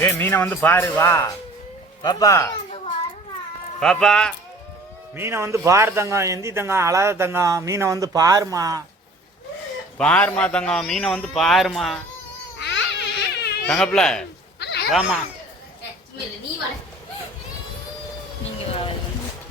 ஏய் மீனை வந்து பாரு வா பாப்பா பாப்பா மீனை வந்து பாரு தங்கம் எந்தி தங்கம் அழாத தங்கம் மீனை வந்து பாருமா பாருமா தங்கம் மீனை வந்து பாருமா தங்கப்பில வாமா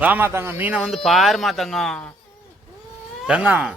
வாமா தங்கம் மீனை வந்து பாருமா தங்கம் தங்கம்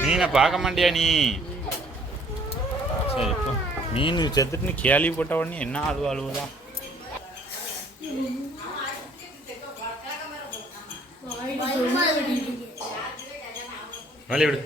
மீனை பார்க்க மாட்டியா நீ சரி இப்போ மீன் செத்துட்டுன்னு கேள்விப்பட்ட உடனே என்ன அழுவ அழுவுதான் வழி விடு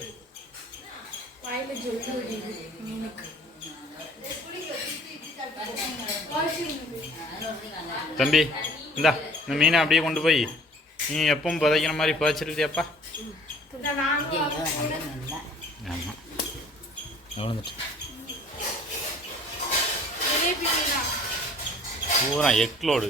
தம்பி இந்தா இந்த மீனை அப்படியே கொண்டு போய் நீ எப்பவும் புதைக்கிற மாதிரி புதைச்சிருக்கியாப்பா ஆமாம் எவ்வளோந்துட்டு பூரா எக்லோடு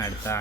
எடுத்தா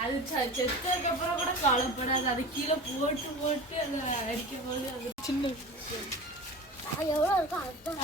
அது செத்ததுக்கு அப்புறம் கூட கவலைப்படாது அது கீழே போட்டு போட்டு அதை அடிக்கும் போது அது சின்ன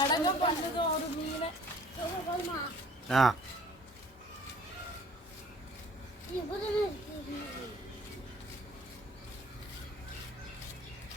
அடங்க பண்ணதும் ஒரு மீனை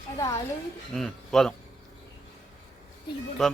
அது அழுது போதும்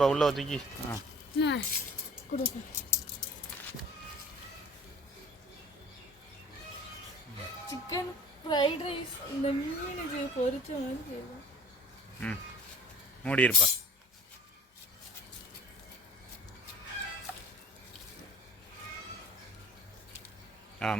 உள்ள தூக்கி சிக்கன் ஃப்ரைட் ரைஸ் இந்த மீனுக்கு பொரிச்ச மாதிரி செய்வோம் மூடி இருப்பா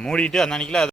மூடிட்டு அந்த அன்னைக்குல